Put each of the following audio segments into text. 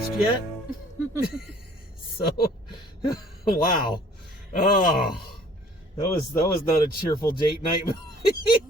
dressed yet? So, wow. Oh, that was not a cheerful date night movie.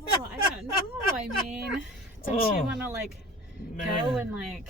Oh, I don't know. I mean, don't you want to like go and like,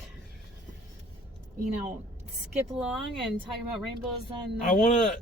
skip along and talk about rainbows and...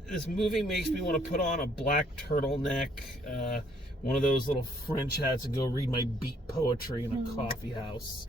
This movie makes me want to put on a black turtleneck, one of those little French hats, and go read my beat poetry in a coffee house.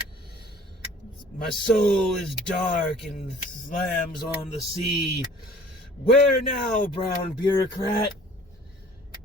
My soul is dark and slams on the sea. Where now, brown bureaucrat?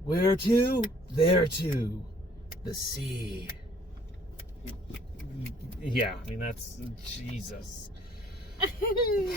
Where to? There to. The sea. Yeah, I mean, that's... Jesus.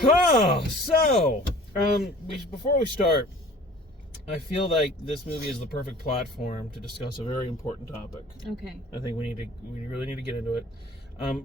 Oh, so... before we start, I feel like this movie is the perfect platform to discuss a very important topic. Okay. I think we really need to get into it.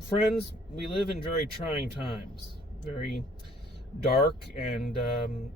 Friends, we live in very trying times. Very dark and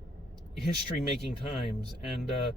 history-making times. And, the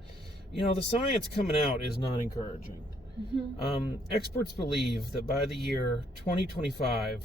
science coming out is not encouraging. Mm-hmm. Experts believe that by the year 2025,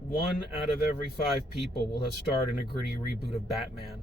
1 out of every 5 people will have starred in a gritty reboot of Batman.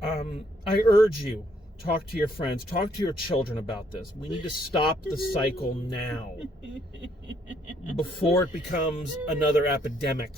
I urge you, talk to your friends, talk to your children about this. We need to stop the cycle now before it becomes another epidemic.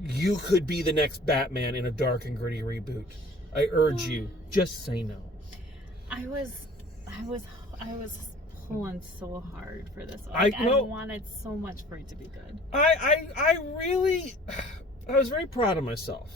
You could be the next Batman in a dark and gritty reboot. I urge you, just say no. I was pulling so hard for this. I wanted so much for it to be good. I was very proud of myself.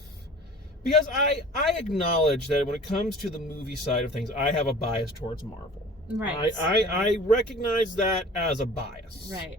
Because I acknowledge that when it comes to the movie side of things, I have a bias towards Marvel. Right. I recognize that as a bias. Right.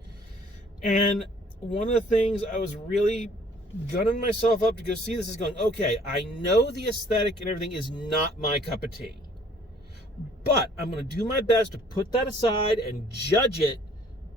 And one of the things I was really gunning myself up to go see this is going, okay, I know the aesthetic and everything is not my cup of tea. But I'm going to do my best to put that aside and judge it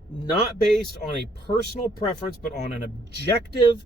not based on a personal preference, but on an objective,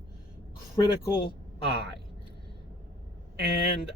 critical eye. And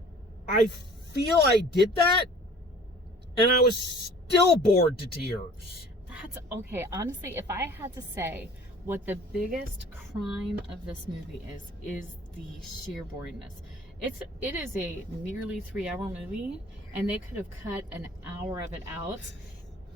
I feel I did that, and I was still bored to tears. That's okay. Honestly, if I had to say what the biggest crime of this movie is the sheer boringness. It is a nearly 3-hour movie, and they could have cut an hour of it out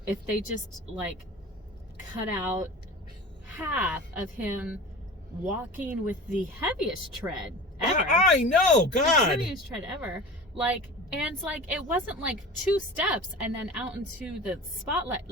if they just cut out half of him walking with the heaviest tread ever. I know, God. The heaviest tread ever. It wasn't 2 steps and then out into the spotlight.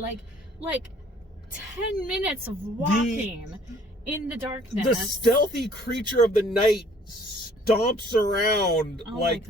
10 minutes of walking in the darkness. The stealthy creature of the night stomps around like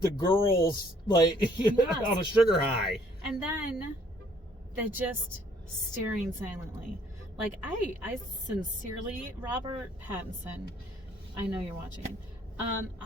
the girls on a sugar high. And then they're just staring silently. I sincerely, Robert Pattinson, I know you're watching.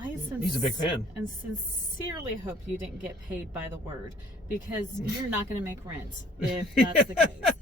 He's a big fan. And sincerely hope you didn't get paid by the word, because you're not going to make rent if that's the case.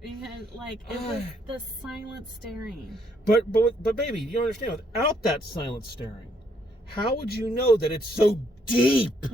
Because, it was the silent staring. But baby, you don't understand. Without that silent staring, how would you know that it's so deep?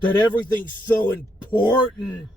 That everything's so important?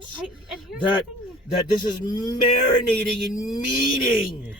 That this is marinating in meaning.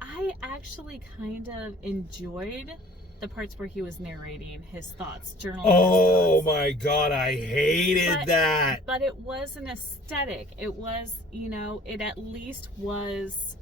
I actually kind of enjoyed the parts where he was narrating his thoughts, journaling. Oh my God, I hated that. But it was an aesthetic. It was, it at least was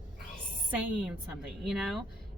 saying something,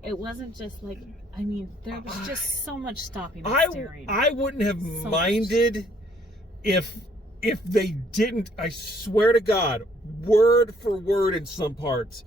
It wasn't just there was just so much stopping and staring. I wouldn't have minded if they didn't. I swear to God, word for word in some parts,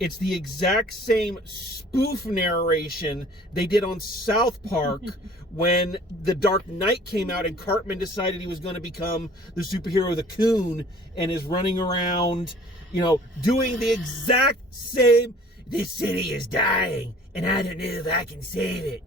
it's the exact same spoof narration they did on South Park when The Dark Knight came out and Cartman decided he was going to become the superhero, the Coon, and is running around, doing the exact same, this city is dying, and I don't know if I can save it.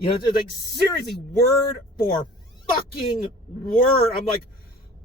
It's seriously, word for fucking word. I'm like,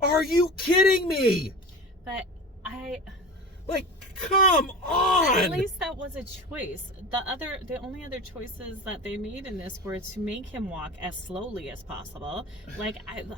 are you kidding me? But come on! At least that was a choice. The only other choices that they made in this were to make him walk as slowly as possible.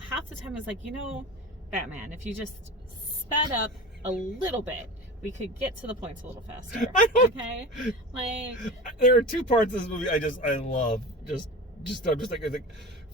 Half the time I was Batman, if you just sped up a little bit, we could get to the points a little faster. Okay? Like, there are two parts of this movie I love. I'm just like,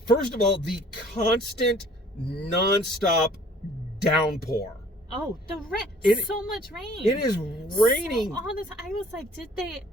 first of all, the constant, non-stop downpour. oh, the rain. So much rain. It is raining. So, all this, I was like,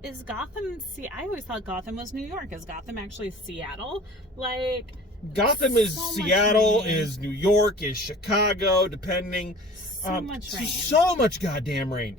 is Gotham, I always thought Gotham was New York. Is Gotham actually Seattle? Like, Gotham is Seattle, is New York, is Chicago, depending. So much rain. So much goddamn rain.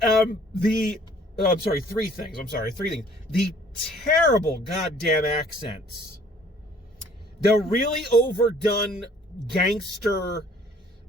Three things. The terrible goddamn accents. The really overdone gangster.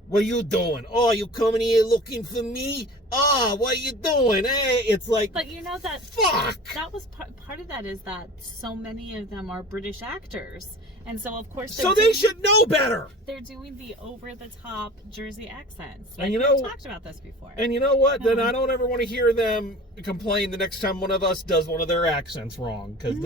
What you doing? Oh, you coming here looking for me? Oh, what you doing? Hey, it's like. But you know that. Fuck. That was part of that is that so many of them are British actors, and so of course. They should know better. They're doing the over-the-top Jersey accents. Like, and we've talked about this before. And you know what? Then I don't ever want to hear them complain the next time one of us does one of their accents wrong, because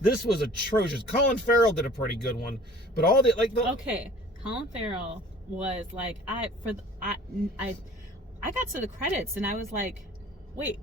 this was atrocious. Colin Farrell did a pretty good one, but all the Okay, Colin Farrell was like I got to the credits and I was like, wait,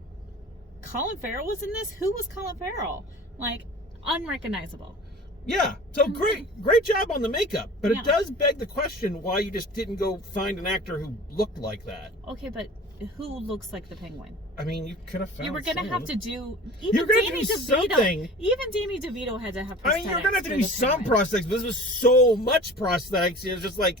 Colin Farrell was in this? Who was Colin Farrell? Like, unrecognizable. Yeah, so great job on the makeup, but it does beg the question why you just didn't go find an actor who looked like that. Okay, but who looks like the Penguin? I mean, you could have found. You were gonna have to do. You're gonna have to do something. Even Danny DeVito had to have prosthetics. I mean, you're gonna have to do some prosthetics. But this was so much prosthetics. It's just like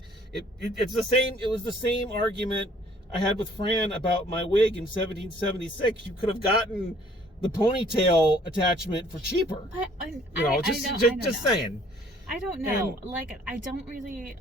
it's the same. It was the same argument I had with Fran about my wig in 1776. You could have gotten the ponytail attachment for cheaper. But just saying. I don't know. Like, I don't really.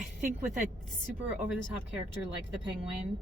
I think with a super over-the-top character like the Penguin,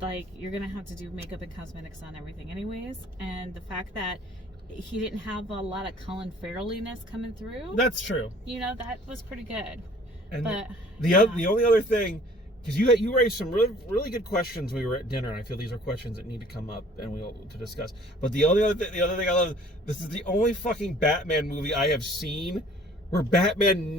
like, you're gonna have to do makeup and cosmetics on everything anyways, and the fact that he didn't have a lot of Colin Farrell-iness coming through. That's true. You know, that was pretty good. And but the only other thing, because you raised some really good questions when we were at dinner, and I feel these are questions that need to come up and to discuss. But the other thing I love, this is the only fucking Batman movie I have seen where Batman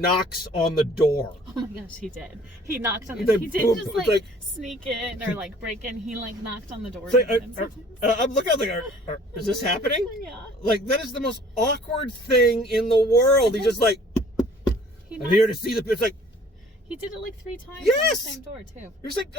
knocks on the door. Oh my gosh, he did. He knocked on the. He didn't just like sneak in or like break in. He like knocked on the door. I'm looking. I was like, is this happening? Yeah. Like, that is the most awkward thing in the world. He's just like, I'm here to see the. It's like. He did it like 3 times. Yes. On the same door too. You're just like,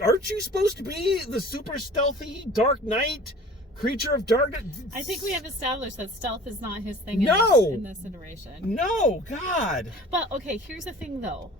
aren't you supposed to be the super stealthy Dark Knight? Creature of darkness. I think we have established that stealth is not his thing in this iteration. No, God. But, okay, here's the thing, though.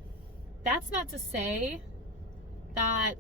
That's not to say that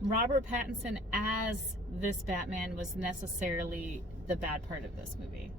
Robert Pattinson as this Batman was necessarily the bad part of this movie.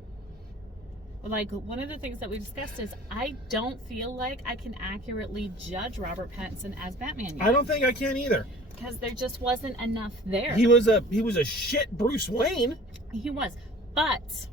Like, one of the things that we discussed is I don't feel like I can accurately judge Robert Pattinson as Batman yet. I don't think I can either. Because there just wasn't enough there. He was a shit Bruce Wayne. He was. But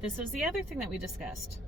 this was the other thing that we discussed.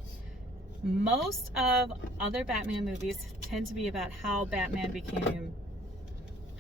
Most of other Batman movies tend to be about how Batman became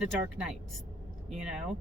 the Dark Knight, you know?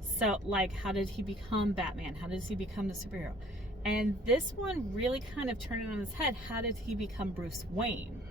So, like, how did he become Batman? How does he become the superhero? And this one really kind of turned it on its head. How did he become Bruce Wayne?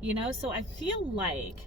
You know? So I feel like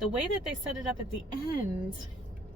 the way that they set it up at the end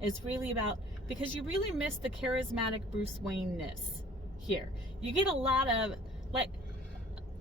is really about, because you really miss the charismatic Bruce Wayne-ness here. You get a lot of, like,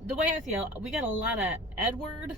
the way I feel, we got a lot of Edward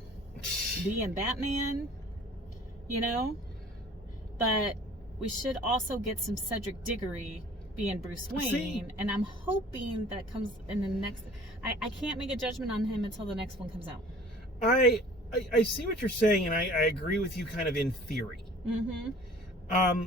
being Batman, you know? But we should also get some Cedric Diggory being Bruce Wayne, and I'm hoping that comes in the next. I can't make a judgment on him until the next one comes out. I see what you're saying, and I agree with you kind of in theory. Mm-hmm.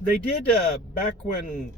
They did back when,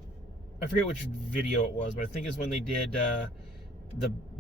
I forget which video it was, but I think it's when they did the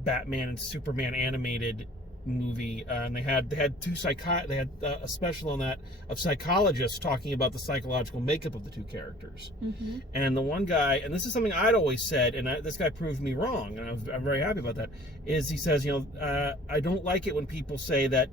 Batman and Superman animated movie, and they had a special on that of psychologists talking about the psychological makeup of the two characters. Mm-hmm. And the one guy, and this is something I'd always said, and this guy proved me wrong, and I'm very happy about that, is he says, you know, I don't like it when people say that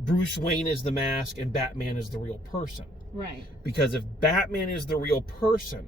Bruce Wayne is the mask and Batman is the real person. Right. Because if Batman is the real person,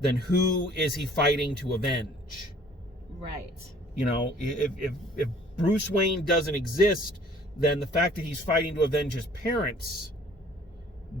then who is he fighting to avenge? Right. You know, if Bruce Wayne doesn't exist, then the fact that he's fighting to avenge his parents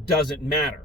doesn't matter.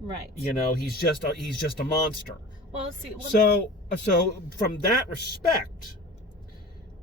Right. You know, he's just a monster. Well, see. So from that respect,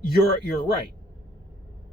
you're right.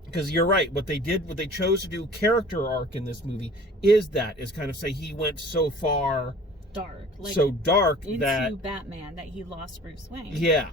Because you're right. What they chose to do character arc in this movie is kind of say he went so far dark. Like, so dark into that Batman that he lost Bruce Wayne. Yeah.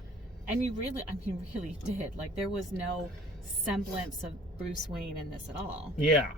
And you really did. Like, there was no semblance of Bruce Wayne in this at all. Yeah.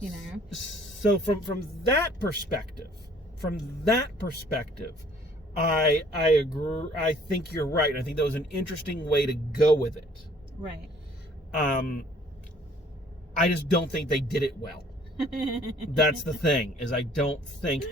You know? So from that perspective, I agree. I think you're right. I think that was an interesting way to go with it. Right. I just don't think they did it well. That's the thing, is I don't think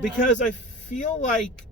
because I feel like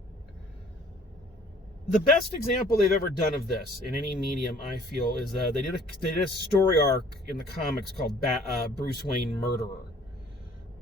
the best example they've ever done of this in any medium, I feel, is they did a story arc in the comics called Bruce Wayne Murderer,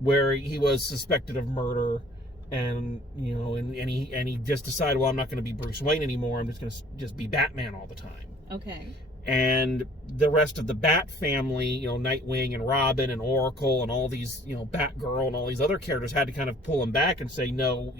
where he was suspected of murder, and he just decided, well, I'm not going to be Bruce Wayne anymore. I'm just going to just be Batman all the time. Okay. And the rest of the Bat family, Nightwing and Robin and Oracle and all these, Batgirl and all these other characters had to kind of pull him back and say, no,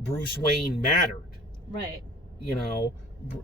Bruce Wayne mattered. Right.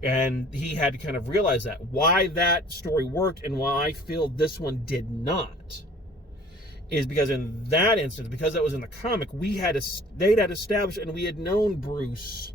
And he had to kind of realize that. Why that story worked and why I feel this one did not is because in that instance, because that was in the comic, they'd had established and we had known Bruce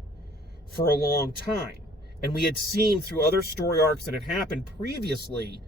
for a long time. And we had seen through other story arcs that had happened previously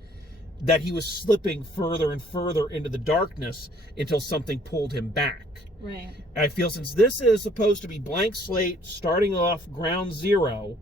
that he was slipping further and further into the darkness until something pulled him back. Right. I feel since this is supposed to be blank slate, starting off ground zero,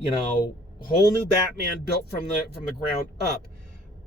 whole new Batman built from the ground up,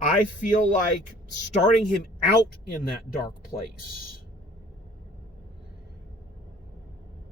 I feel like starting him out in that dark place,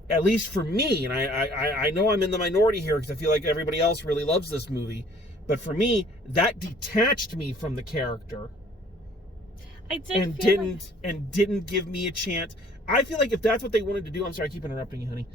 at least for me, and I know I'm in the minority here because I feel like everybody else really loves this movie, but for me, that detached me from the character. And didn't give me a chance. I feel like if that's what they wanted to do, I'm sorry, I keep interrupting you, honey.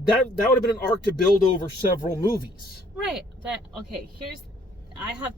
That would have been an arc to build over several movies. Right. But okay, I have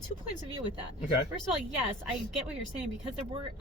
2 points of view with that. Okay. First of all, yes, I get what you're saying because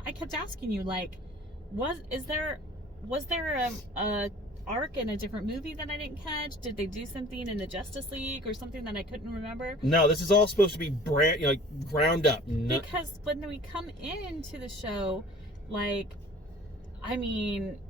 I kept asking you, like, was there a arc in a different movie that I didn't catch? Did they do something in the Justice League or something that I couldn't remember? No, this is all supposed to be ground up. Because when we come into the show,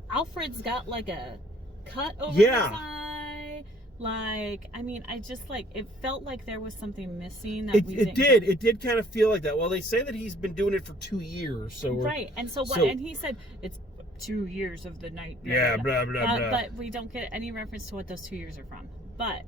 Alfred's got like a cut over his eye. It felt like there was something missing that It did kind of feel like that. Well, they say that he's been doing it for 2 years, so right. And and he said it's 2 years of the night. Yeah, blah, blah, blah. But we don't get any reference to what those 2 years are from.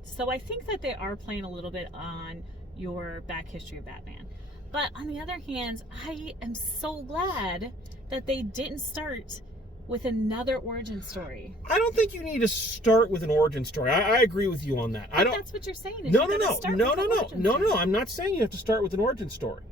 So I think that they are playing a little bit on your back history of Batman. But on the other hand, I am so glad that they didn't start with another origin story. I don't think you need to start with an origin story. I agree with you on that. That's what you're saying. No. I'm not saying you have to start with an origin story.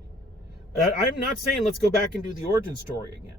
I'm not saying let's go back and do the origin story again.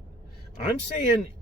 I'm saying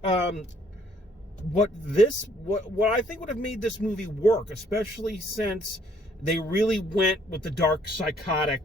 what I think would have made this movie work, especially since they really went with the dark, psychotic,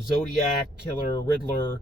Zodiac killer, Riddler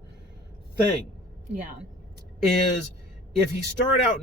thing. Yeah. Is if he started out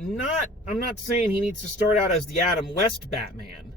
I'm not saying he needs to start out as the Adam West Batman,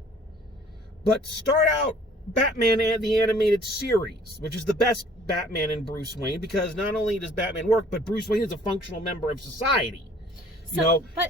but start out Batman and the animated series, which is the best Batman and Bruce Wayne, because not only does Batman work, but Bruce Wayne is a functional member of society.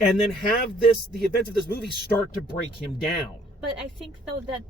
And then have the events of this movie start to break him down. But I think though that's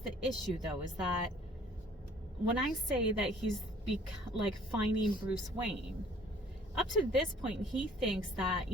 the issue though, is that when I say that he's finding Bruce Wayne, up to this point he thinks that,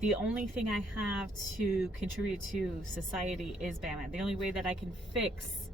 the only thing I have to contribute to society is Batman. The only way that I can fix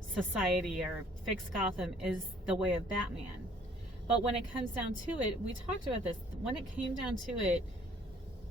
society or fix Gotham is the way of Batman. But when it comes down to it, we talked about this, when it came down to it,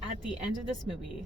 at the end of this movie,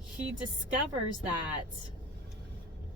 he discovers that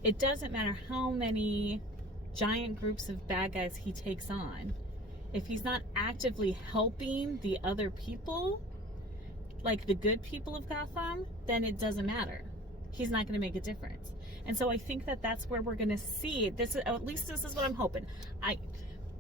it doesn't matter how many giant groups of bad guys he takes on, if he's not actively helping the other people, like the good people of Gotham, then it doesn't matter. He's not going to make a difference. And so I think that that's where we're going to see this. At least this is what I'm hoping.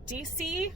DC,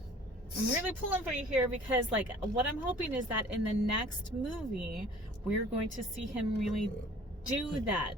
I'm really pulling for you here, because like what I'm hoping is that in the next movie we're going to see him really do that,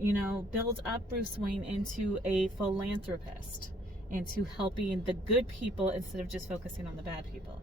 you know, build up Bruce Wayne into a philanthropist, into helping the good people instead of just focusing on the bad people,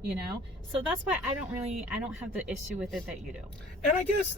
you know. So that's why I don't have the issue with it that you do. And I guess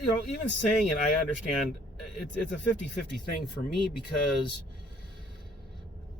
you know, even saying it, I understand it's a 50-50 thing for me, because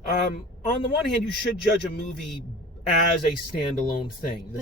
on the one hand, you should judge a movie as a standalone thing.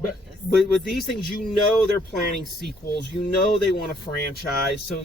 But with these things, you know, they're planning sequels. You know, they want a franchise. So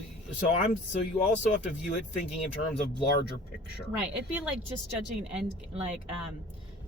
you also have to view it thinking in terms of larger picture. Right. It'd be like just judging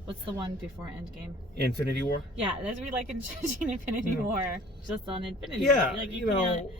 what's the one before Endgame? Infinity War. Yeah, that'd be like judging Infinity War just on Infinity War. Like you know.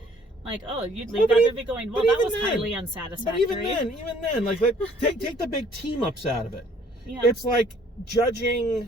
Like, oh, you'd leave that movie going, well, that was highly unsatisfactory. But even then, like take the big team ups out of it. Yeah. It's like judging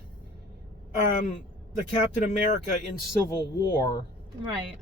the Captain America in Civil War, right,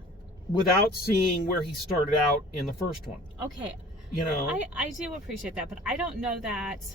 without seeing where he started out in the first one. Okay. You know, I do appreciate that, but I don't know that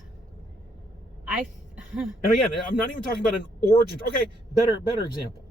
and again, I'm not even talking about an origin. Okay, better example.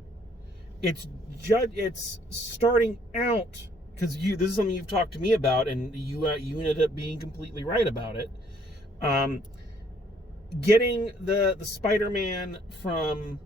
It's starting out, because this is something you've talked to me about, and you ended up being completely right about it. Getting the Spider-Man from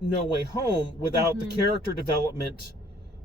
No Way Home without the character development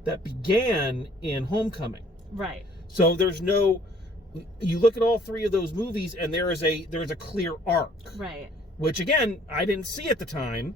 that began in Homecoming. Right. So there's no. You look at all three of those movies, and there is a clear arc. Right. Which again, I didn't see at the time.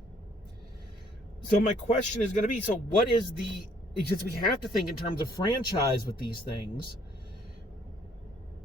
So my question is going to be: so what is the? Because we have to think in terms of franchise with these things.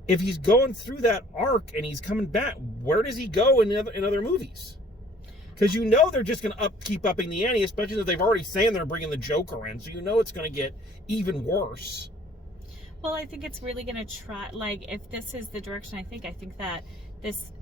If he's going through that arc and he's coming back, where does he go in other movies? Because you know they're just going to keep upping the ante, especially if they've already saying they're bringing the Joker in, so you know it's going to get even worse. Well, I think it's really going to try, like, if this is the direction I think that this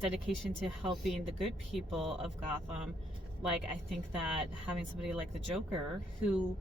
dedication to helping the good people of Gotham, like, I think that having somebody like the Joker, who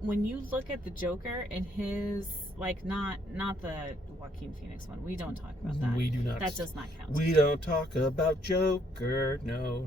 when you look at the Joker and his, like, not the Joaquin Phoenix one, we don't talk about that. We do not. That does not count. We don't talk about Joker. No.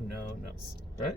Right?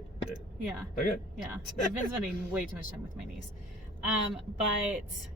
Yeah. Okay. Yeah. I've been spending way too much time with my niece. But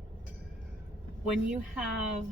when you have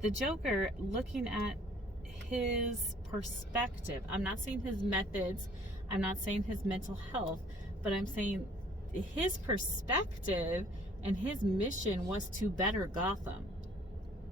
the Joker looking at his perspective, I'm not saying his methods, I'm not saying his mental health, but I'm saying his perspective and his mission was to better Gotham.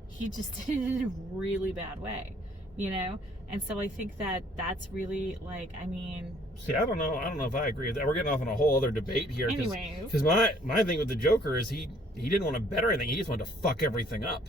He just did it in a really bad way, you know? And so I think that that's really, like, I mean... See, I don't know if I agree with that. We're getting off on a whole other debate here. Anyways. Because my thing with the Joker is he didn't want to better anything. He just wanted to fuck everything up.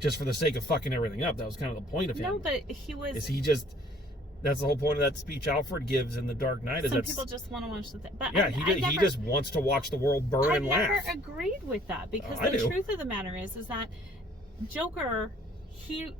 Just for the sake of fucking everything up. That was kind of the point of him. No, but he was... That's the whole point of that speech Alfred gives in The Dark Knight. Some people just want to watch the thing. But yeah, he just wants to watch the world burn and laugh. I never agreed with that, because the truth of the matter is that Joker, he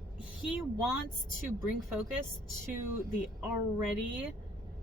wants to bring focus to the already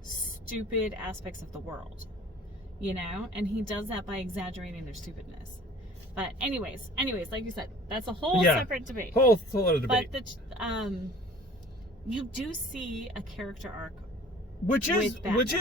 stupid aspects of the world, you know, and he does that by exaggerating their stupidness. But anyways, like you said, that's a whole separate debate. Whole other debate. But you do see a character arc, which is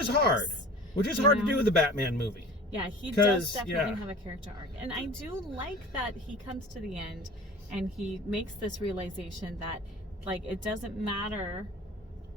hard. Which is hard to do with the Batman movie. Yeah, he does definitely have a character arc. And I do like that he comes to the end and he makes this realization that, like, it doesn't matter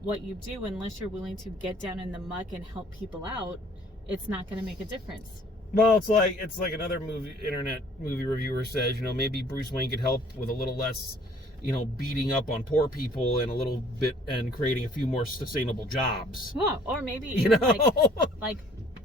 what you do unless you're willing to get down in the muck and help people out. It's not going to make a difference. Well, it's like another internet movie reviewer says, you know, maybe Bruce Wayne could help with a little less, you know, beating up on poor people and a little bit and creating a few more sustainable jobs. Well, or maybe you know, like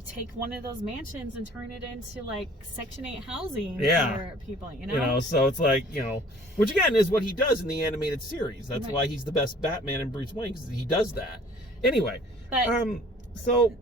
take one of those mansions and turn it into like Section 8 housing for people, you know? You know, so it's like, you know, which again is what he does in the animated series. That's why he's the best Batman and Bruce Wayne, because he does that. Anyway, but so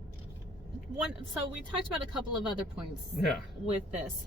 we talked about a couple of other points with this.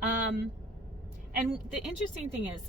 And the interesting thing is,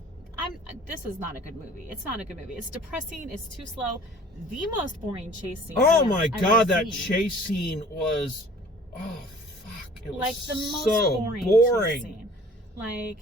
this is not a good movie. It's not a good movie. It's depressing. It's too slow. The most boring chase scene. Oh my God, that chase scene was oh fuck, it was like the most so boring. boring. Chase scene. Like,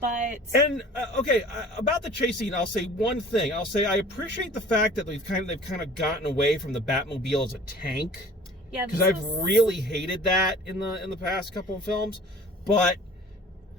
but and okay, about the chase scene, I'll say one thing. I'll say I appreciate the fact that they've kind of gotten away from the Batmobile as a tank. yeah, Because I've really hated that in the past couple of films, but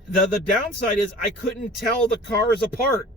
the downside is I couldn't tell the cars apart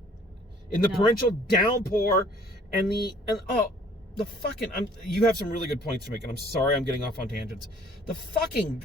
in the torrential downpour and you have some really good points to make, and I'm sorry I'm getting off on tangents. The fucking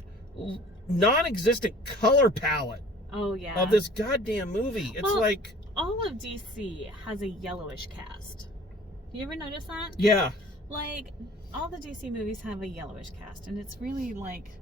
non-existent color palette of this goddamn movie. It's like all of DC has a yellowish cast. You ever notice that? Yeah. Like, all the DC movies have a yellowish cast, and it's really, like,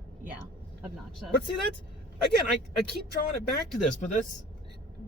obnoxious. But see, that's, again, I keep drawing it back to this, but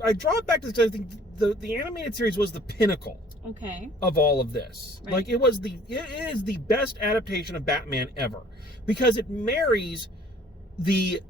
I draw it back to this. I think the animated series was the pinnacle of all of this. Right. Like, it is the best adaptation of Batman ever, because it marries the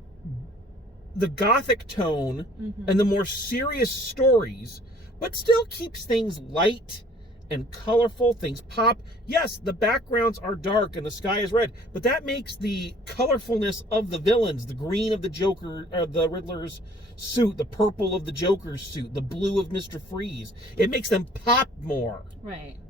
gothic tone and the more serious stories, but still keeps things light and colorful. Things pop. Yes, the backgrounds are dark and the sky is red, but that makes the colorfulness of the villains, the green of the Joker, the Riddler's suit, the purple of the Joker's suit, the blue of Mr. Freeze, it makes them pop more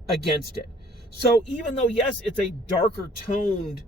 against it. So even though, yes, it's a darker toned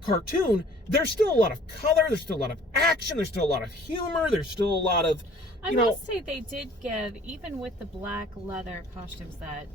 cartoon, there's still a lot of color, there's still a lot of action, there's still a lot of humor, there's still a lot of, I must say they did give, even with the black leather costumes that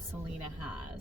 Selena has,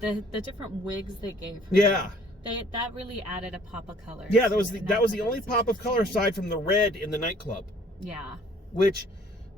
the different wigs they gave her. That really added a pop of color. Yeah, that was the only pop of color aside from the red in the nightclub. Yeah. Which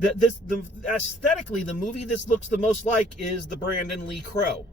aesthetically, the movie this looks the most like is the Brandon Lee Crow.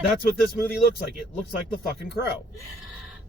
That's what this movie looks like. It looks like the fucking Crow.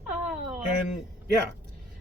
Oh. And yeah.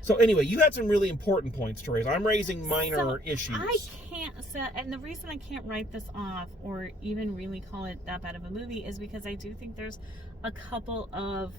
So anyway, you had some really important points to raise. I'm raising minor issues. I can't and the reason I can't write this off or even really call it that bad of a movie is because I do think there's a couple of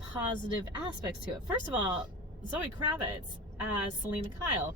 positive aspects to it. First of all, Zoe Kravitz as Selena Kyle.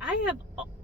I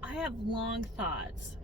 have long thoughts,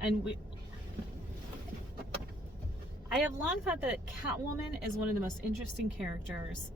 I have long thought that Catwoman is one of the most interesting characters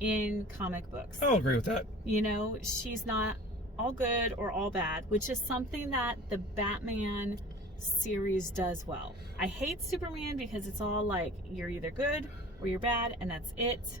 in comic books. I'll agree with that. You know, she's not all good or all bad, which is something that the Batman series does well. I hate Superman because it's all like, you're either good or you're bad, and that's it.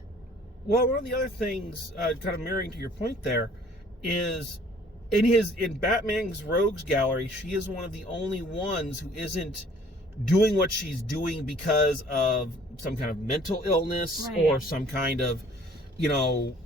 Well, one of the other things, kind of mirroring to your point there, is in Batman's Rogues Gallery, she is one of the only ones who isn't doing what she's doing because of some kind of mental illness or some kind of,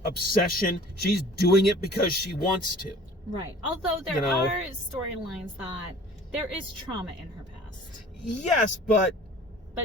obsession. She's doing it because she wants to. Right. Although there are storylines that there is trauma in her past. Yes, but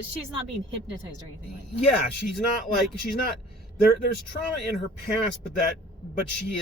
she's not being hypnotized or anything like that. Yeah, she's not like she's not there's trauma in her past, but she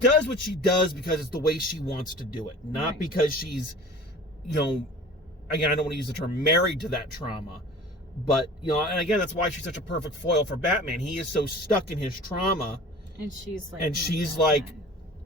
does what she does because it's the way she wants to do it, not because she's again, I don't want to use the term married to that trauma, but and again, that's why she's such a perfect foil for Batman. He is so stuck in his trauma, and she's like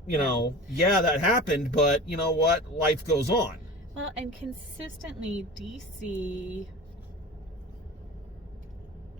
yeah, that happened, but you know what, life goes on. Well, and consistently DC,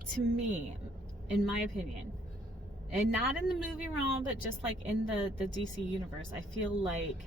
to me, in my opinion, and not in the movie realm, but just like in the DC universe, I feel like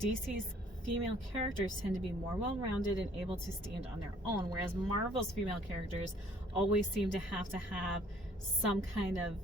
DC's female characters tend to be more well-rounded and able to stand on their own, whereas Marvel's female characters always seem to have some kind of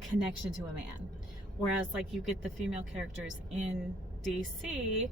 connection to a man. Whereas like you get the female characters in DC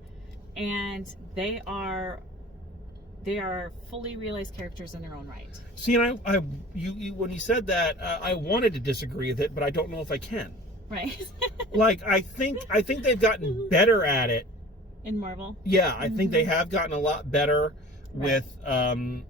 and they are fully realized characters in their own right. See, and you when you said that, I wanted to disagree with it, but I don't know if I can. Right. Like I think they've gotten better at it in Marvel. Yeah, I think they have gotten a lot better with Captain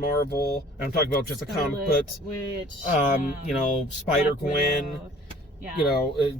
Marvel. And I'm talking about just the comic books. Witch, Spider-Gwen.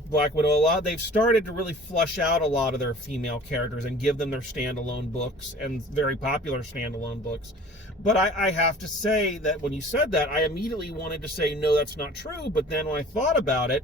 Black Widow. A lot. They've started to really flush out a lot of their female characters and give them their standalone books, and very popular standalone books. But I have to say that when you said that, I immediately wanted to say, no, that's not true. But then when I thought about it,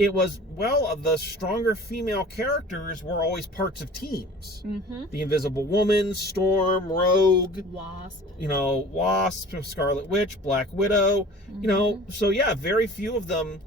it was, well, the stronger female characters were always parts of teams. Mm-hmm. The Invisible Woman, Storm, Rogue, Wasp. Wasp, Scarlet Witch, Black Widow. Mm-hmm. So yeah, very few of them.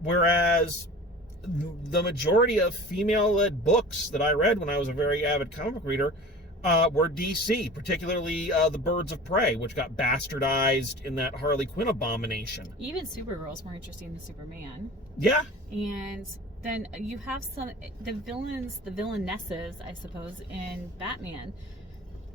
Whereas the majority of female-led books that I read when I was a very avid comic book reader were DC, particularly The Birds of Prey, which got bastardized in that Harley Quinn abomination. Even Supergirl's more interesting than Superman. Yeah. And then you have the villains, the villainesses, I suppose, in Batman.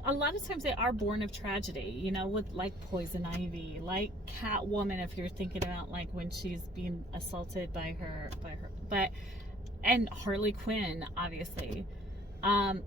A lot of times they are born of tragedy, with like Poison Ivy, like Catwoman, if you're thinking about like when she's being assaulted by her, and Harley Quinn, obviously.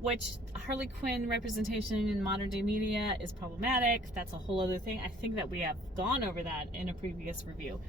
Which Harley Quinn representation in modern day media is problematic. That's a whole other thing. I think that we have gone over that in a previous review.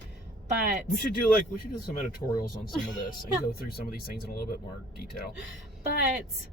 But we should do some editorials on some of this and go through some of these things in a little bit more detail. But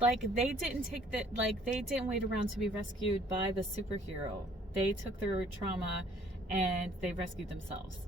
like they didn't wait around to be rescued by the superhero. They took their trauma and they rescued themselves.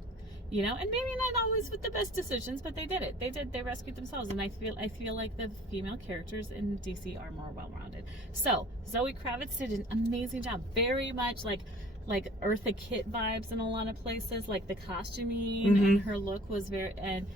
And maybe not always with the best decisions, but they did it. They rescued themselves, and I feel like the female characters in DC are more well-rounded. So Zoe Kravitz did an amazing job, very much like Eartha Kitt vibes in a lot of places. Like the costuming and her look was and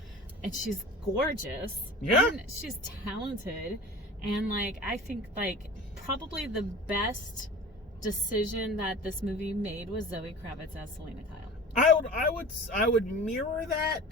she's gorgeous. Yeah, and she's talented, and I think probably the best decision that this movie made was Zoe Kravitz as Selena Kyle. I would mirror that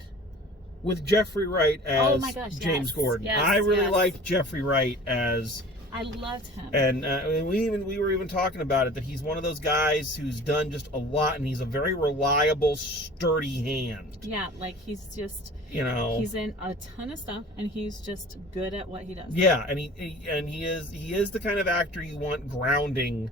with Jeffrey Wright as James Gordon. Yes, I really liked Jeffrey Wright as. I loved him. And we were even talking about it, that he's one of those guys who's done just a lot, and he's a very reliable, sturdy hand. Yeah, he's just he's in a ton of stuff, and he's just good at what he does. Yeah, and he is the kind of actor you want grounding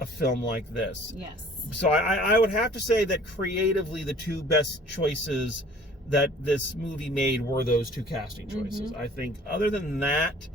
a film like this. Yes. So I would have to say that creatively the two best choices that this movie made were those two casting choices. I think other than that,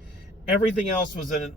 everything else was in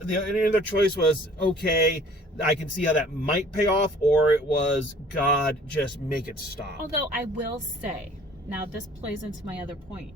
the other choice was okay. I can see how that might pay off, or it was God, just make it stop. Although I will say, now this plays into my other point.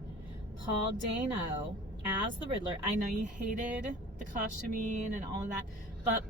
Paul Dano as the Riddler. I know you hated the costuming and all of that, but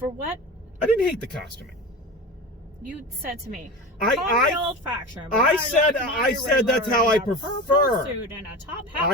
for what? I didn't hate the costuming. You said to me, I said that's how I prefer.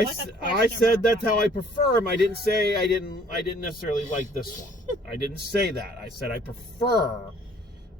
I said that's how I prefer him. I didn't say I didn't necessarily like this one. I didn't say that. I said I prefer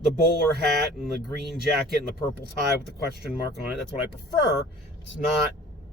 the bowler hat and the green jacket and the purple tie with the question mark on it. That's what I prefer. It's not.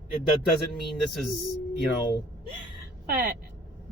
That doesn't mean this is But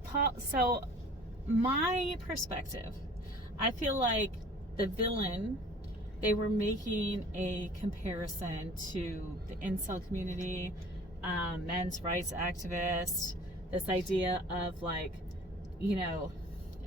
Paul. So my perspective, I feel like the villain. They were making a comparison to the incel community, men's rights activists, this idea of a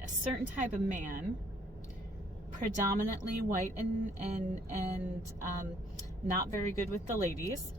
certain type of man, predominantly white and not very good with the ladies,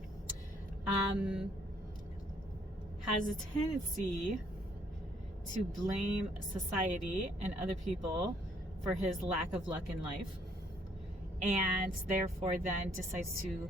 has a tendency to blame society and other people for his lack of luck in life. And therefore then decides to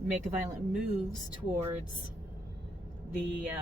make violent moves towards the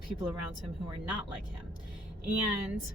people around him who are not like him. And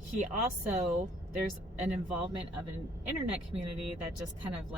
he also, there's an involvement of an internet community that just kind of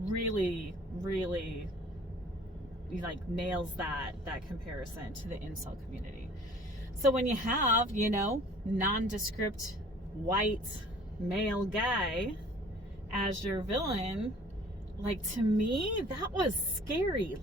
really nails that comparison to the incel community. So when you have, nondescript white male guy as your villain, to me that was scary.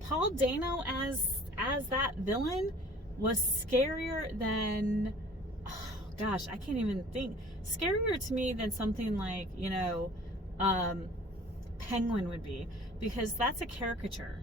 Paul Dano as that villain was scarier than, oh gosh, I can't even think, scarier to me than something like Penguin would be, because that's a caricature.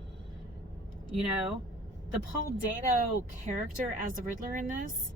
The Paul Dano character as the Riddler in this,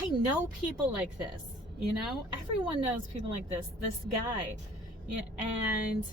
I know people like this, everyone knows people like this guy, and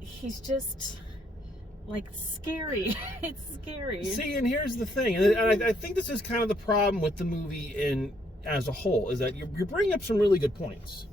he's just scary. It's scary. See, and here's the thing, and I think this is kind of the problem with the movie as a whole, is that you're bringing up some really good points.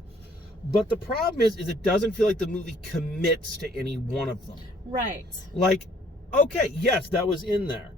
But the problem is it doesn't feel like the movie commits to any one of them. Right. Like, okay, yes, that was in there.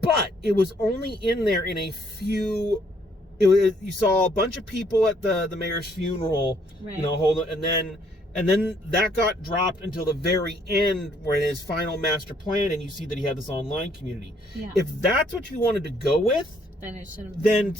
But it was only in there in a few... you saw a bunch of people at the mayor's funeral, Right. you know, and then that got dropped until the very end, where in his final master plan, and you see that he had this online community. Yeah. If that's what you wanted to go with, Then it should have. then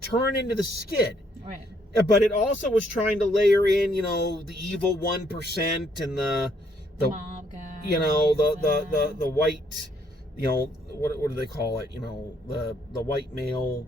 turn into the skid. Right. But it also was trying to layer in, you know, the evil 1% and the mob guy. you know, the white, you know, what do they call it? You know, the white male.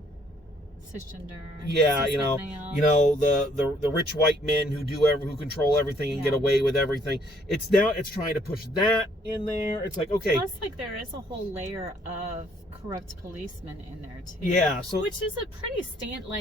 Cisgender. Yeah, cis you know, male. the rich white men who control everything and get away with everything. It's trying to push that in there. It's like, okay. Plus, like, there is a whole layer of corrupt policemen in there too. Yeah, so which is a pretty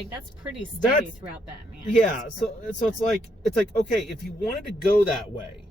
that's pretty steady throughout Batman. Yeah, so it's like okay, if you wanted to go that way,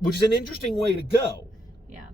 which is an interesting way to go. Yeah.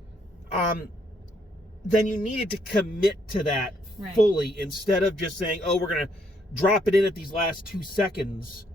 Then you needed to commit to that Right. fully instead of just saying, "Oh, we're gonna drop it in at these last 2 seconds."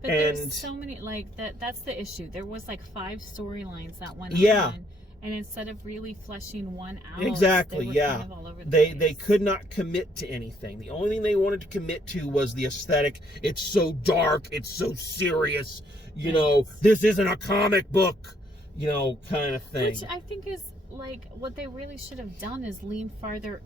But there's so many, like, that's the issue. There was like 5 storylines that went on, and instead of really fleshing one out, exactly, they were yeah, kind of all over the they place. could not commit to anything. The only thing they wanted to commit to was the aesthetic. It's so dark, it's so serious. You know, this isn't a comic book, you know, kind of thing. Which I think is, like, what they really should have done is lean farther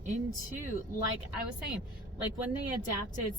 into, like I was saying, like when they adapted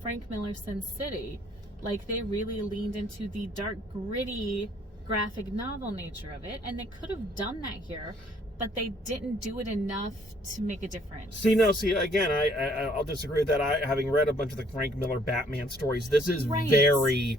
Frank Miller's Sin City, like they really leaned into the dark, gritty graphic novel nature of it, and they could have done that here, but they didn't do it enough to make a difference. See, again, I'll disagree with that. Having read a bunch of the Frank Miller Batman stories, this is very,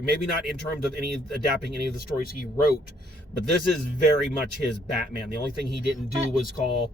maybe not in terms of adapting any of the stories he wrote, but this is very much his Batman. The only thing he didn't do was call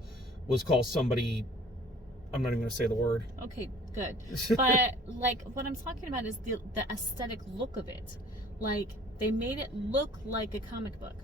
somebody, I'm not even going to say the word. Okay, good. But like what I'm talking about is the aesthetic look of it. Like they made it look like a comic book.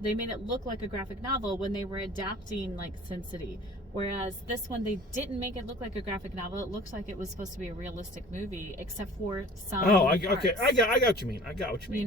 They made it look like a graphic novel when they were adapting like Sin City. Whereas this one, they didn't make it look like a graphic novel. It looks like it was supposed to be a realistic movie, except for some. Oh, parts. okay. I got what you mean.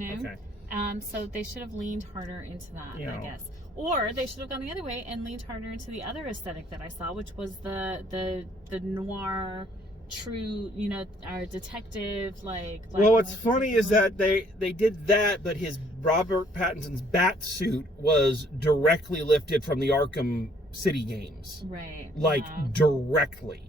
You know? Okay. So they should have leaned harder into that, You know. I guess. Or they should have gone the other way and leaned harder into the other aesthetic that I saw, which was the noir, true, you know, our detective, like. Well, what's funny is that they did that, but his Robert Pattinson's bat suit was directly lifted from the Arkham City games. Right. Like, directly.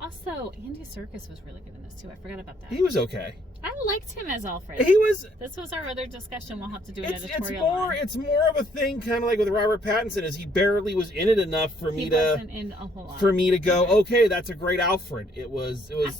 Also, Andy Serkis was really good in this too. I forgot about that. He was okay. I liked him as Alfred. He was. This was our other discussion. We'll have to do an editorial. It's more of a thing, kind of like with Robert Pattinson, is he barely was in it enough for me wasn't in a whole lot. for me to go, okay, that's a great Alfred. It was. I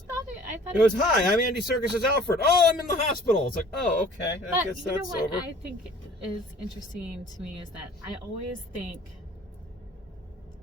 thought It was, hi, I'm Andy Serkis as Alfred. Oh, I'm in the hospital. It's like, oh, okay. I guess you know that's what over. I think is interesting to me is that I always think,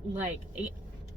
like,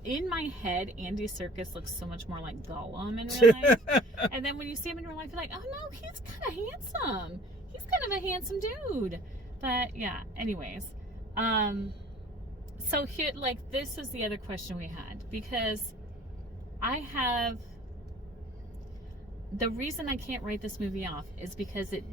in my head, Andy Serkis looks so much more like Gollum in real life. And then when you see him in real life, you're like, oh no, he's kind of handsome. He's kind of a handsome dude. But yeah, anyways. So here, like, this is the other question we had. Because the reason I can't write this movie off is because it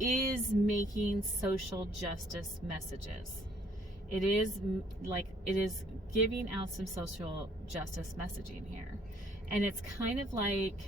is making social justice messages. It is giving out some social justice messaging here. And it's kind of like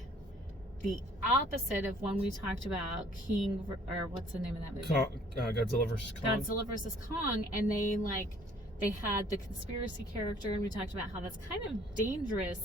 the opposite of when we talked about what's the name of that movie? Godzilla vs. Kong. Godzilla vs. Kong, and they had the conspiracy character, and we talked about how that's kind of dangerous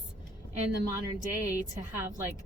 in the modern day to have like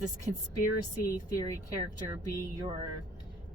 this conspiracy theory character be your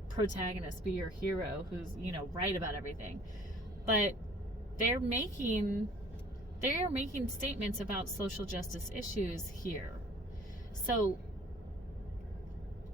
protagonist, be your hero who's, you know, right about everything. But they're making statements about social justice issues here. So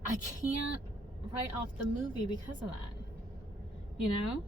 I can't write off the movie because of that. You know?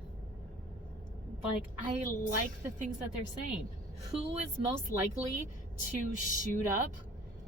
Like, I like the things that they're saying. Who is most likely to shoot up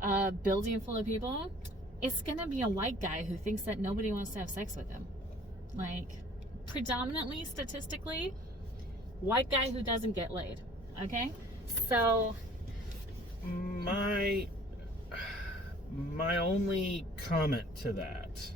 a building full of people? It's gonna be a white guy who thinks that nobody wants to have sex with him. Like, predominantly, statistically, white guy who doesn't get laid. my only comment to that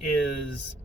is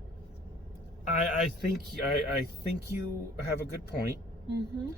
I think you have a good point. Mm-hmm.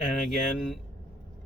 And again,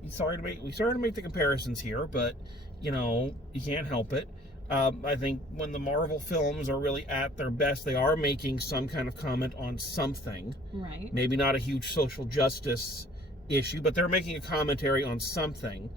we started to make the comparisons here, but you know, you can't help it. I think when the Marvel films are really at their best, they are making some kind of comment on something. Right. Maybe not a huge social justice issue, but they're making a commentary on something.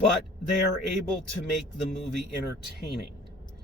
But they are able to make the movie entertaining.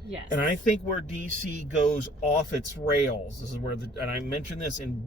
Yes. And I think where DC goes off its rails, this is where and I mentioned this in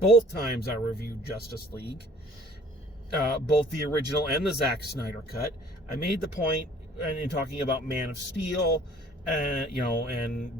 both times I reviewed Justice League, both the original and the Zack Snyder cut. I made the point in talking about Man of Steel, and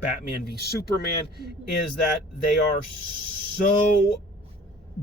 Batman v Superman, Mm-hmm. is that they are so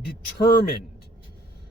determined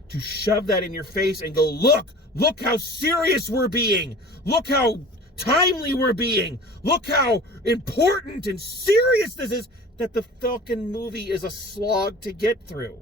to shove that in your face and go, look how serious we're being, look how timely we're being, look how important and serious this is, that the fucking movie is a slog to get through.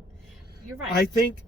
You're right. I think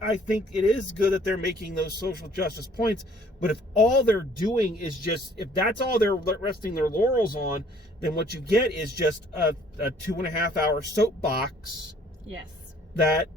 it is good that they're making those social justice points, but if all they're doing is if that's all they're resting their laurels on, then what you get is just a 2.5 hour soapbox. Yes. That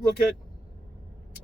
look at,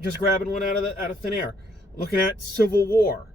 just grabbing one out of thin air, looking at Civil War,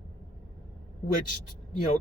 which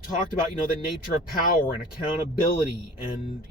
talked about the nature of power and accountability, and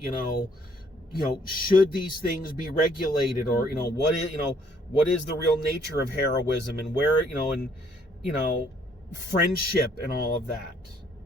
should these things be regulated, or what is the real nature of heroism, and where friendship and all of that.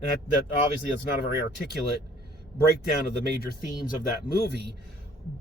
And that obviously that's not a very articulate breakdown of the major themes of that movie,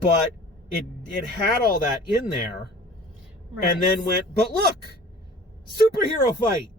but it had all that in there. Right. And then went, but look, superhero fight.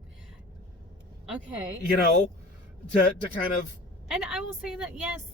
Okay. To kind of. And I will say that, yes,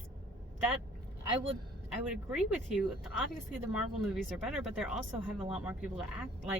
that I would agree with you. Obviously, the Marvel movies are better, but they also have a lot more people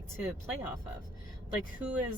to play off of. Like, who at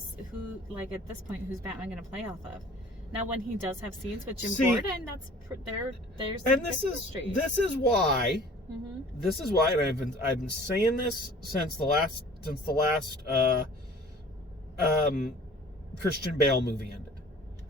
this point, who's Batman going to play off of? Now, when he does have scenes with Jim Gordon, there's and this is why. Mm-hmm. This is why, and I've been saying this since the last Christian Bale movie ended.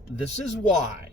This is why,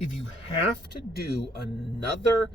if you have to do another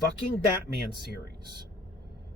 fucking Batman series,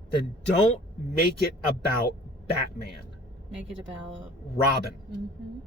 then don't make it about Batman. Make it about Robin. Mm-hmm.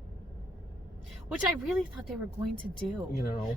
Which I really thought they were going to do.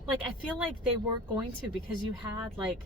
Like, I feel like they were going to, because you had, like,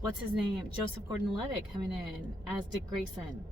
what's his name? Joseph Gordon-Levitt coming in as Dick Grayson.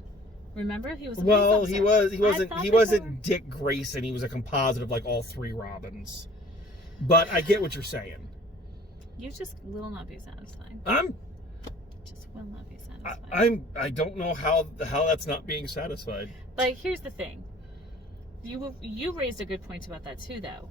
Remember? He was a police officer. He wasn't Dick Grayson. He was a composite of like all three Robins. But I get what you're saying. You just will not be satisfied. Just will not be satisfied. I don't know how that's not being satisfied. Like, here's the thing. You raised a good point about that too, though.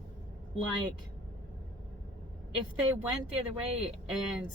Like, if they went the other way and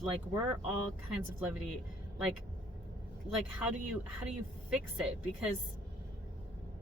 like we're all kinds of levity, like how do you fix it? Because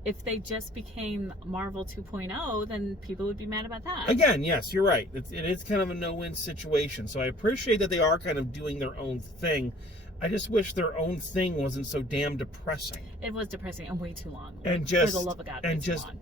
if they just became Marvel 2.0, then people would be mad about that. Again, yes, you're right. It is kind of a no-win situation. So I appreciate that they are kind of doing their own thing. I just wish their own thing wasn't so damn depressing. It was depressing and way too long. And like, just, for the love of God, and way just too long.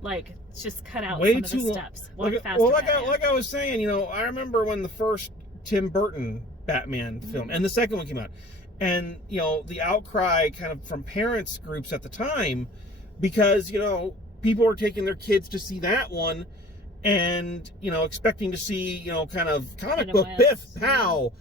Like, just cut out way some too of the long. steps. Like I was saying, I remember when the first Tim Burton Batman film and the second one came out, and the outcry kind of from parents groups at the time, because people were taking their kids to see that one, and expecting to see kind of comic book Biff Pow,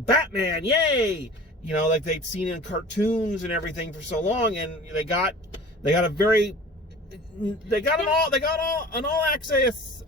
Batman, yay, like they'd seen in cartoons and everything for so long, and they got an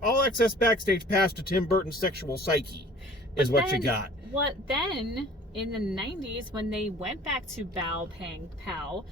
all access backstage pass to Tim Burton's sexual psyche, is what you got. What then in the 90s when they went back to Bow Pang Pow,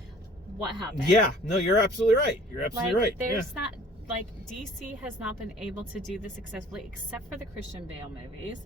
what happened? Yeah, no, you're absolutely right. Right. There's not, like, DC has not been able to do this successfully except for the Christian Bale movies.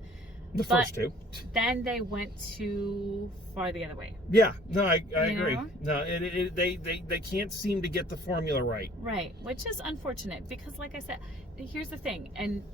First two. Then they went too far the other way. Yeah, no, I agree. No, they can't seem to get the formula right. Right, which is unfortunate because, like I said, here's the thing, and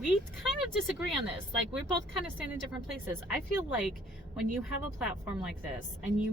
we kind of disagree on this. Like, we both kind of stand in different places. I feel like when you have a platform like this and you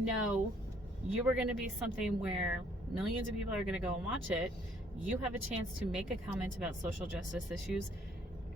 are going to be something where millions of people are going to go and watch it, you have a chance to make a comment about social justice issues,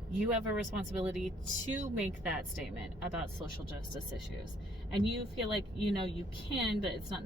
you have a responsibility to make that statement about social justice issues. And you feel like, you know, you can, but it's not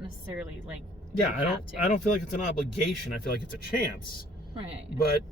necessarily like, yeah, I don't feel like it's an obligation. I feel like it's a chance. Right. But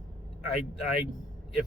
if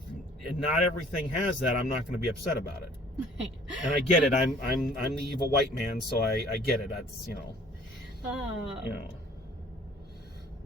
not everything has that, I'm not going to be upset about it. Right. And I get it. I'm the evil white man, so I get it. That's, you know.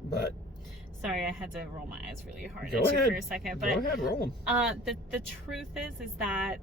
But sorry, I had to roll my eyes really hard go at you ahead. for a second. But go ahead, roll them. The truth is that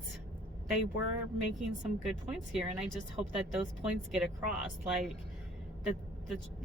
they were making some good points here, and I just hope that those points get across. Like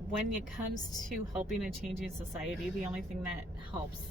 when it comes to helping and changing society, the only thing that helps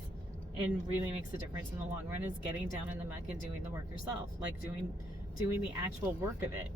and really makes a difference in the long run is getting down in the muck and doing the work yourself, like doing the actual work of it,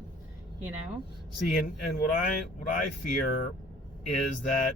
you know. See, and what I fear is that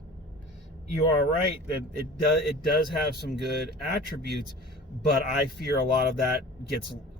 you are right that it does have some good attributes, but I fear a lot of that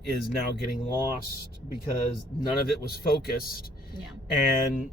is now getting lost because none of it was focused. Yeah. And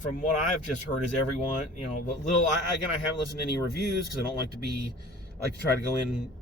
from what I've just heard is everyone, you know, I haven't listened to any reviews because I don't like to try to go in,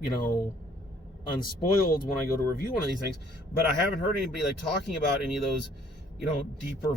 you know, unspoiled when I go to review one of these things. But I haven't heard anybody like talking about any of those, you know, deeper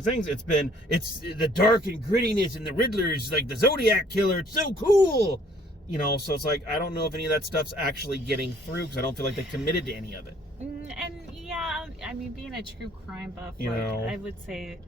things. It's the dark and grittiness, and the Riddler is like the Zodiac killer. It's so cool, you know. So it's like I don't know if any of that stuff's actually getting through because I don't feel like they committed to any of it. And yeah, I mean, being a true crime buff, you know, I would say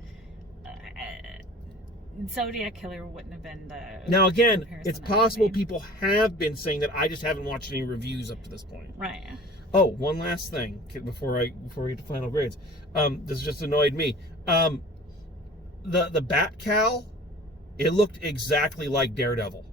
Zodiac killer wouldn't have been the. Now again, it's possible people have been saying that. I just haven't watched any reviews up to this point. Right. Oh, one last thing before we get to final grades. This just annoyed me. The bat cowl, it looked exactly like Daredevil.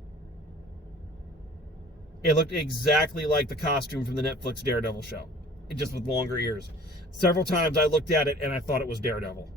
It looked exactly like the costume from the Netflix Daredevil show, just with longer ears. Several times I looked at it and I thought it was Daredevil.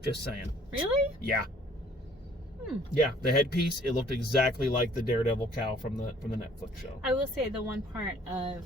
Just saying. Really? Yeah. Yeah, the headpiece, it looked exactly like the Daredevil cowl from the Netflix show. I will say the one part of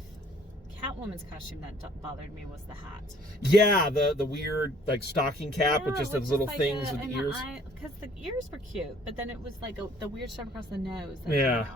Catwoman's costume that bothered me was the hat. Yeah, the weird like stocking cap with just those little like things with the ears. Because the ears were cute, but then it was like the weird stuff across the nose. Yeah.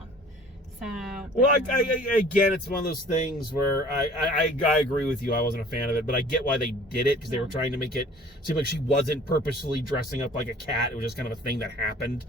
So. Well, again, it's one of those things where I agree with you. I wasn't a fan of it, but I get why they did it because they were trying to make it seem like she wasn't purposely dressing up like a cat. It was just kind of a thing that happened.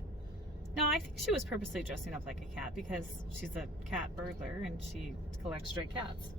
No, I think she was purposely dressing up like a cat because she's a cat burglar and she collects stray cats.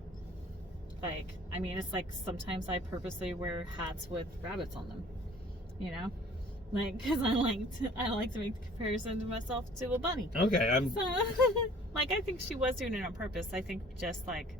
Like, I mean, it's like sometimes I purposely wear hats with rabbits on them, you know, like because I like to make the comparison to myself to a bunny. Okay, so, like I think she was doing it on purpose. I think just like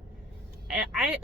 I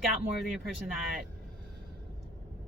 got more of the impression that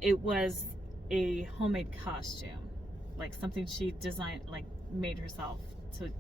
it was a homemade costume, like something she designed, like made herself to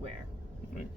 wear. Right.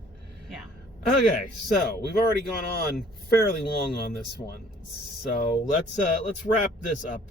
Yeah. Okay, so we've already gone on fairly long on this one, so let's wrap this up.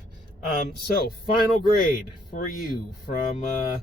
So final grade for you from for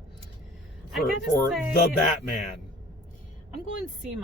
the Batman. I'm going C-.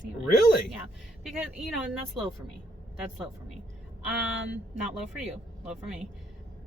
C-. Really? Yeah, because you know, and that's low for me. That's low for me. Not low for you. Low for me.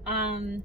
The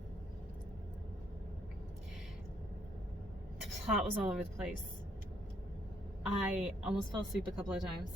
plot was all over the place. I almost fell asleep a couple of times.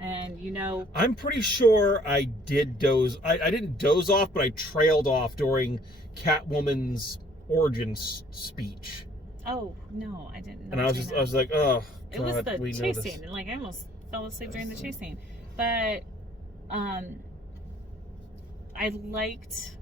And, you know... I'm pretty sure I did doze... I didn't doze off, but I trailed off during Catwoman's origin speech. Oh, no, I didn't. And I was like, oh, God, it was the chase scene. And, like, I almost fell asleep during the chase scene. But, I liked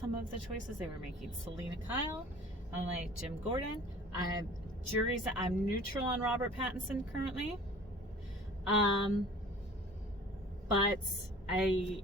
some of the choices they were making. Selena Kyle. I like Jim Gordon. I'm neutral on Robert Pattinson currently. But I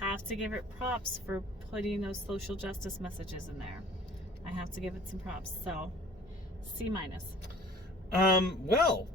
have to give it props for putting those social justice messages in there. I have to give it some props. So, C-. Well,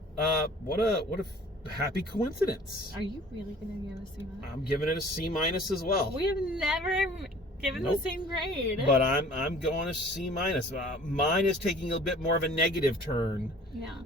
what a happy coincidence. Are you really gonna give it a C-? I'm giving it a C- as well. We have never given the same grade. But I'm going to C-. Mine is taking a bit more of a negative turn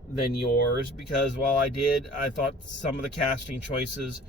than yours because while I thought some of the casting choices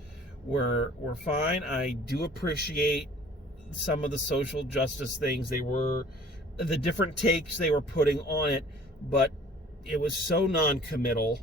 were fine. I do appreciate some of the social justice things. They were the different takes they were putting on it, but it was so non-committal.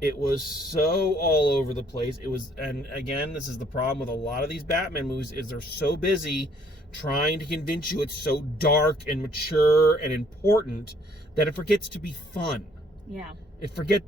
It was so all over the place. It was, and again, this is the problem with a lot of these Batman movies, is they're so busy trying to convince you it's so dark and mature and important that it forgets to be fun. Yeah. It forgets,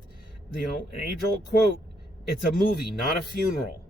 an age-old quote, it's a movie, not a funeral.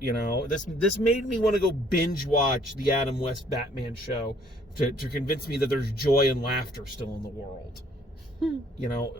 This made me want to go binge watch the Adam West Batman show to convince me that there's joy and laughter still in the world.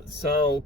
So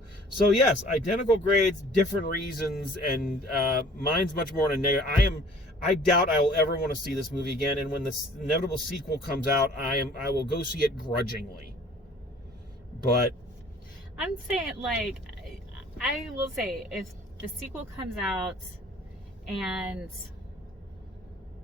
yes, identical grades, different reasons, and mine's much more on a negative. I doubt I will ever want to see this movie again, and when this inevitable sequel comes out, I will go see it grudgingly. But I'm saying, like, I will say, if the sequel comes out and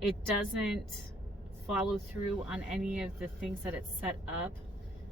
it doesn't follow through on any of the things that it set up,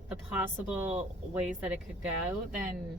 the possible ways that it could go, then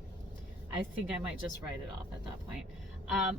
I think I might just write it off at that point.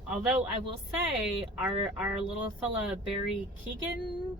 Although I will say, our little fella Barry Keoghan,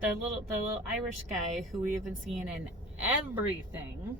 the little Irish guy who we have been seeing in everything,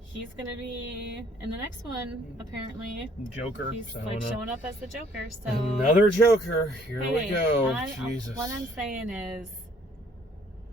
he's gonna be in the next one apparently. Joker. He's showing up as the Joker. So another Joker. Here we go. Jesus. What I'm saying is,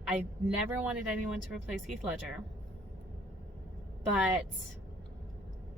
I never wanted anyone to replace Heath Ledger, but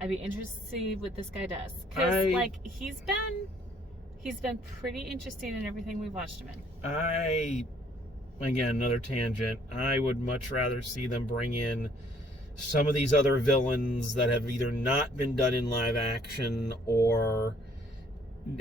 I'd be interested to see what this guy does, because he's been pretty interesting in everything we've watched him in. Again, another tangent. I would much rather see them bring in some of these other villains that have either not been done in live action or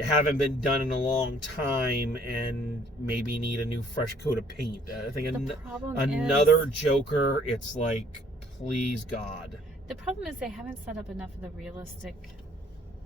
haven't been done in a long time and maybe need a new fresh coat of paint. I think another Joker, it's like, please God. The problem is they haven't set up enough of the realistic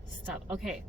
stuff. Okay,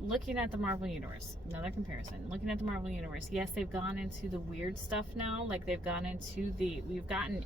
looking at the Marvel Universe, another comparison. Looking at the Marvel Universe, yes, they've gone into the weird stuff now. Like, we've gotten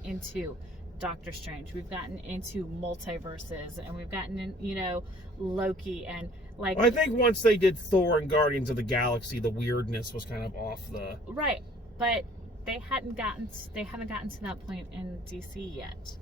into Doctor Strange, we've gotten into multiverses, and we've gotten in, Loki, and like... I think once they did Thor and Guardians of the Galaxy, the weirdness was kind of off the... Right, but they haven't gotten to that point in DC yet.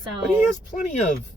So... But he has plenty of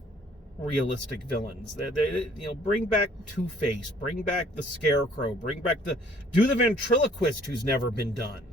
realistic villains. They bring back Two-Face, bring back the Scarecrow, do the ventriloquist who's never been done.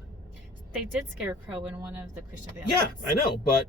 They did Scarecrow in one of the Christian Bale. Yeah, I know, but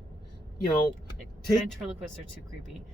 ventriloquists are too creepy.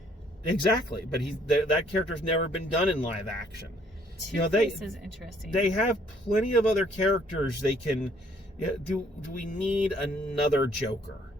Exactly, but that character's never been done in live action. Two-Face is interesting. They have plenty of other characters they can. Do we need another Joker?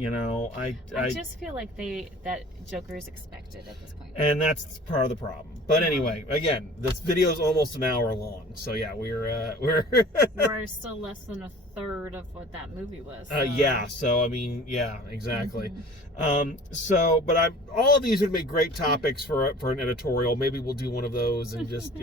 I just feel like that Joker is expected at this point. And that's part of the problem. But anyway, again, this video is almost an hour long, so yeah, we're still less than a third of what that movie was. So. So I mean, yeah, exactly. Mm-hmm. But all of these would make great topics for an editorial. Maybe we'll do one of those and just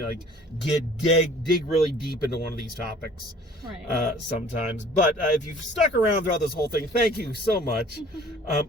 dig really deep into one of these topics. Right. Sometimes. But if you've stuck around throughout this whole thing, thank you so much.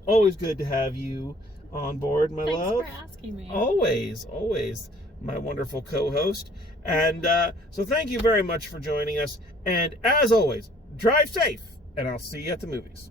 Always good to have you on board, my love. Thanks for asking me. Always, my wonderful co-host. And so thank you very much for joining us. And as always, drive safe, and I'll see you at the movies.